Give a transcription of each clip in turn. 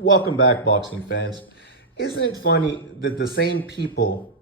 Welcome back, boxing fans. Isn't it funny that the same people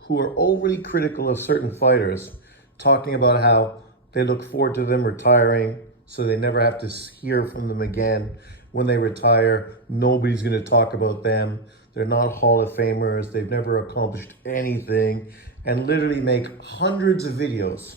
who are overly critical of certain fighters, talking about how they look forward to them retiring so they never have to hear from them again when they retire, nobody's going to talk about them, they're not Hall of Famers, they've never accomplished anything, and literally make hundreds of videos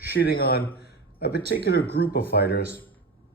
shitting on a particular group of fighters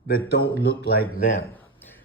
that don't look like them.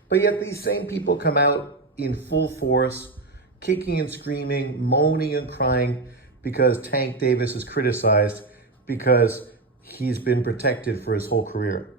But yet these same people come out in full force, kicking and screaming, moaning and crying because Tank Davis is criticized because he's been protected for his whole career.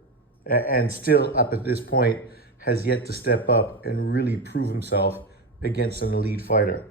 And still up at this point has yet to step up and really prove himself against an elite fighter.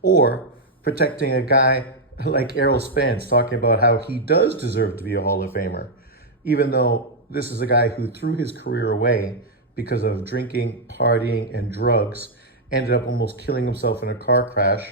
Or protecting a guy like Errol Spence, talking about how he does deserve to be a Hall of Famer, even though this is a guy who threw his career away because of drinking, partying, and drugs, ended up almost killing himself in a car crash,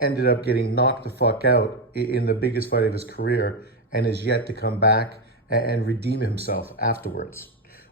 ended up getting knocked the fuck out in the biggest fight of his career, and is yet to come back and redeem himself afterwards.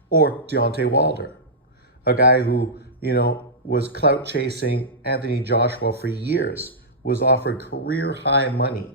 Or Deontay Wilder, a guy who, was clout chasing Anthony Joshua for years, was offered career high money,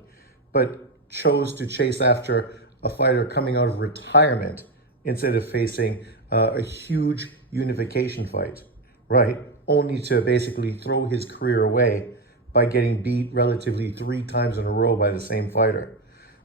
but chose to chase after a fighter coming out of retirement instead of facing a huge unification fight, right? Only to basically throw his career away by getting beat relatively 3 times in a row by the same fighter,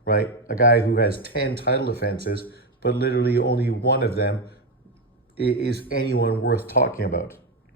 right? A guy who has 10 title defenses, but literally only one of them is anyone worth talking about.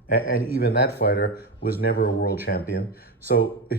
And even that fighter was never a world champion. So,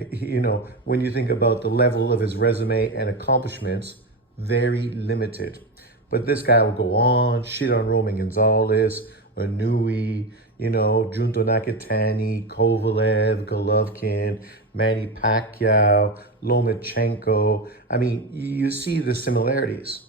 when you think about the level of his resume and accomplishments, very limited. But this guy will go on, shit on Roman Gonzalez, Inouye, Junto Nakatani, Kovalev, Golovkin, Manny Pacquiao, Lomachenko. I mean, you see the similarities.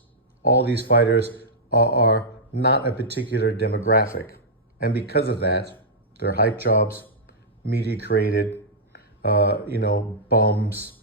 All these fighters are not a particular demographic. And because of that, they're hype jobs, media created, bums,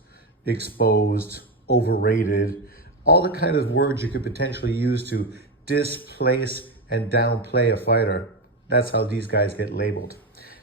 exposed, overrated, all the kind of words you could potentially use to displace and downplay a fighter. That's how these guys get labeled.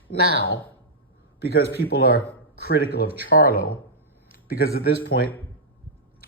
Now, because people are critical of Charlo, because at this point,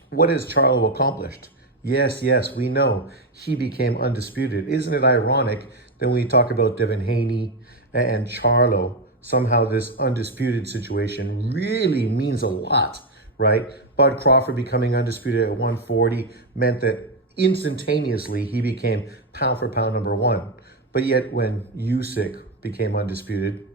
what has Charlo accomplished? Yes, we know he became undisputed. Isn't it ironic that when we talk about Devin Haney and Charlo, somehow this undisputed situation really means a lot, right? Bud Crawford becoming undisputed at 140 meant that instantaneously he became pound for pound number 1. But yet when Usyk became undisputed,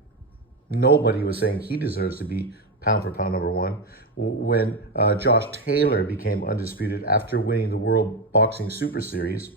nobody was saying he deserves to be pound for pound number 1. When Josh Taylor became undisputed after winning the World Boxing Super Series,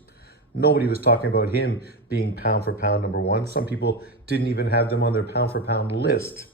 nobody was talking about him being pound for pound number 1. Some people didn't even have them on their pound for pound list,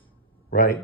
right?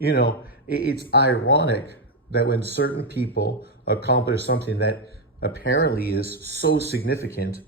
It's ironic that when certain people accomplish something that apparently is so significant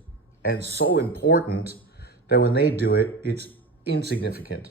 and so important, that when they do it, it's insignificant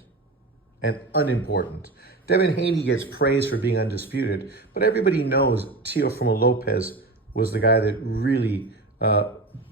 and unimportant. Devin Haney gets praised for being undisputed, but everybody knows Teofimo Lopez was the guy that really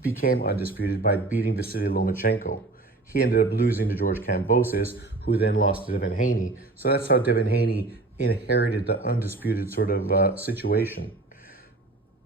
became undisputed by beating Vasily Lomachenko. He ended up losing to George Kambosos, who then lost to Devin Haney. So that's how Devin Haney inherited the undisputed sort of situation.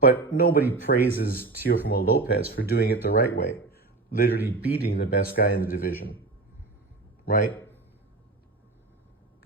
But nobody praises Teofimo Lopez for doing it the right way, literally beating the best guy in the division, right?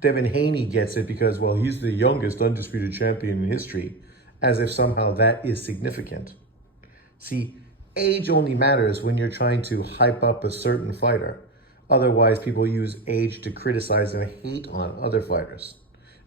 Devin Haney gets it because, well, he's the youngest undisputed champion in history, as if somehow that is significant. See, age only matters when you're trying to hype up a certain fighter. Otherwise, people use age to criticize and hate on other fighters.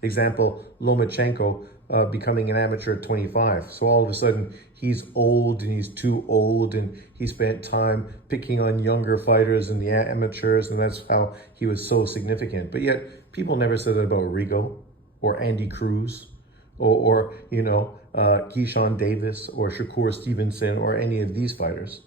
Example, Lomachenko becoming an amateur at 25. So all of a sudden, he's old and he's too old and he spent time picking on younger fighters and the amateurs, and that's how he was so significant. But yet, people never said that about Rigo or Andy Cruz or Keyshawn Davis or Shakur Stevenson or any of these fighters.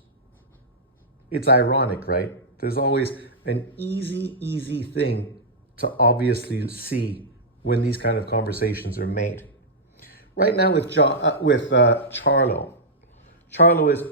It's ironic, right? There's always an easy thing to obviously see when these kind of conversations are made. Right now with Charlo is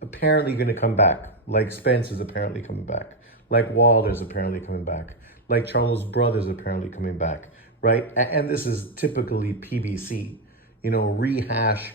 apparently going to come back, like Spence is apparently coming back, Like Wilder's apparently coming back. Like Charlo's brother's apparently coming back, right? And this is typically PBC, rehash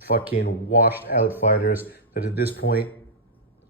fucking washed out fighters that at this point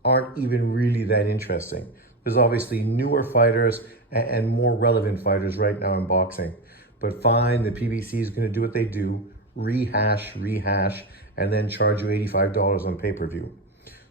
aren't even really that interesting. There's obviously newer fighters and more relevant fighters right now in boxing. But fine, the PBC is going to do what they do, rehash, and then charge you $85 on pay-per-view.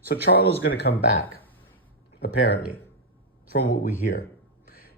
So Charlo's going to come back, apparently, from what we hear.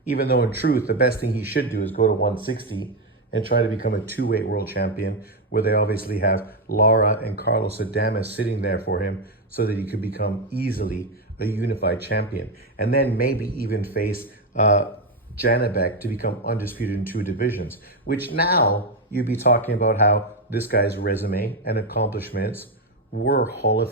Even though in truth, the best thing he should do is go to 160 and try to become a two-weight world champion, where they obviously have Lara and Carlos Adames sitting there for him so that he could become easily a unified champion. And then maybe even face Janabek to become undisputed in two divisions, which now you'd be talking about how this guy's resume and accomplishments were Hall of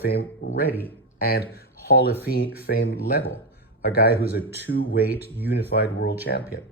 Fame ready and Hall of Fame level. A guy who's a two-weight unified world champion.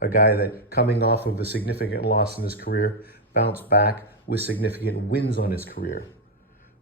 A guy that, coming off of a significant loss in his career, bounced back with significant wins on his career.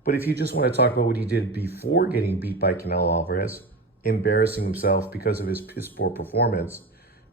But if you just want to talk about what he did before getting beat by Canelo Alvarez, embarrassing himself because of his piss poor performance,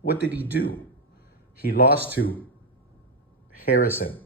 what did he do? He lost to Harrison.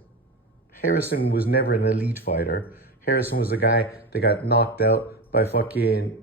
Harrison was never an elite fighter. Harrison was the guy that got knocked out by fucking,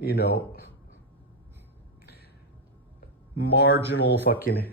marginal fucking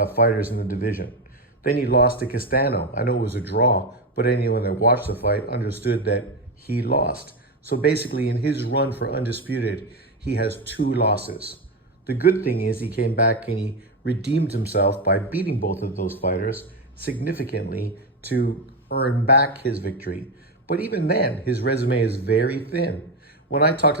fighters in the division. Then he lost to Castano. I know it was a draw, but anyone that watched the fight understood that he lost. So basically, in his run for undisputed, he has 2 losses. The good thing is he came back and he redeemed himself by beating both of those fighters significantly to earn back his victory. But even then, his resume is very thin. When I talked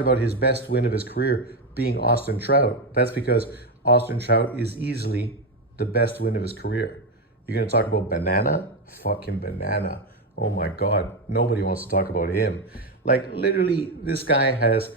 about his best win of his career being Austin Trout, that's because Austin Trout is easily the best win of his career. You're going to talk about Banana? Fucking Banana. Oh my God. Nobody wants to talk about him. Like, literally, this guy has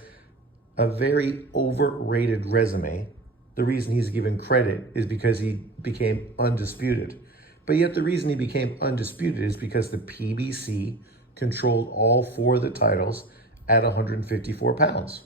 a very overrated resume. The reason he's given credit is because he became undisputed. But yet the reason he became undisputed is because the PBC controlled all 4 of the titles at 154 pounds.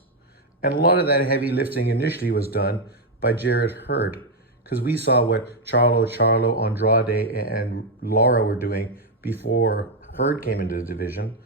And a lot of that heavy lifting initially was done by Jarrett Hurd, because we saw what Charlo, Andrade, and Lara were doing before Hurd came into the division.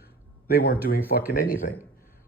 They weren't doing fucking anything.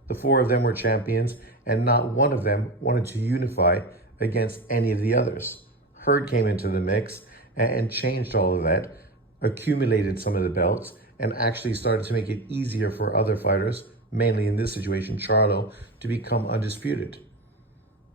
The 4 of them were champions, and not one of them wanted to unify against any of the others. Hurd came into the mix and changed all of that, accumulated some of the belts, and actually started to make it easier for other fighters, mainly in this situation, Charlo, to become undisputed.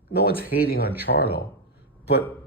No one's hating on Charlo, but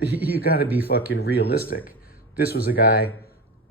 you gotta be fucking realistic. This was a guy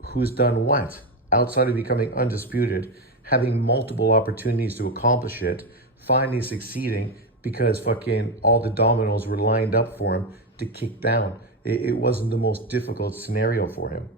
who's done what? Outside of becoming undisputed, having multiple opportunities to accomplish it, finally succeeding because fucking all the dominoes were lined up for him to kick down. It wasn't the most difficult scenario for him.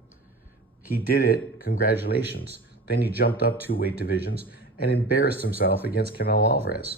He did it, congratulations. Then he jumped up 2 weight divisions and embarrassed himself against Canelo Alvarez.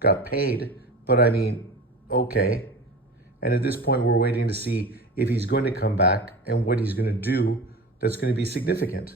Got paid, but I mean, okay. And at this point, we're waiting to see if he's going to come back and what he's going to do that's going to be significant.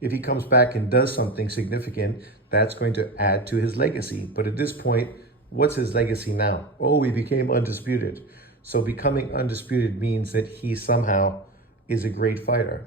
If he comes back and does something significant, that's going to add to his legacy. But at this point, what's his legacy now? Oh, he became undisputed. So becoming undisputed means that he somehow is a great fighter.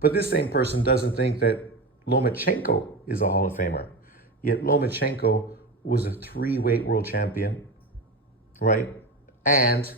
But this same person doesn't think that Lomachenko is a Hall of Famer. Yet Lomachenko was a 3-weight world champion, right? And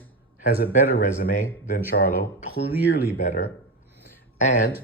has a better resume than Charlo, clearly better, and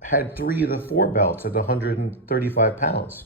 had 3 of the 4 belts at 135 pounds.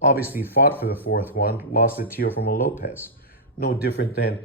Obviously fought for the 4th one, lost to Teofimo Lopez. No different than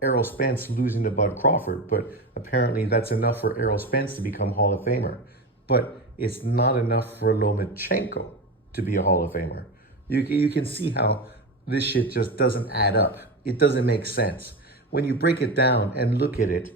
Errol Spence losing to Bud Crawford, but apparently that's enough for Errol Spence to become Hall of Famer. But it's not enough for Lomachenko to be a Hall of Famer. You can see how this shit just doesn't add up. It doesn't make sense. When you break it down and look at it,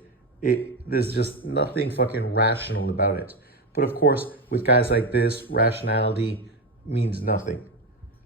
there's just nothing fucking rational about it. But of course, with guys like this, rationality means nothing.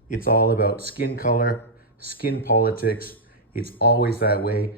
It's all about skin color, skin politics. It's always that way,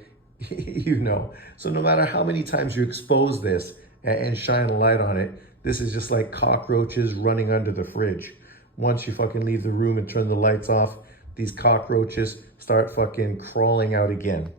So no matter how many times you expose this and shine a light on it, this is just like cockroaches running under the fridge. Once you fucking leave the room and turn the lights off, these cockroaches start fucking crawling out again.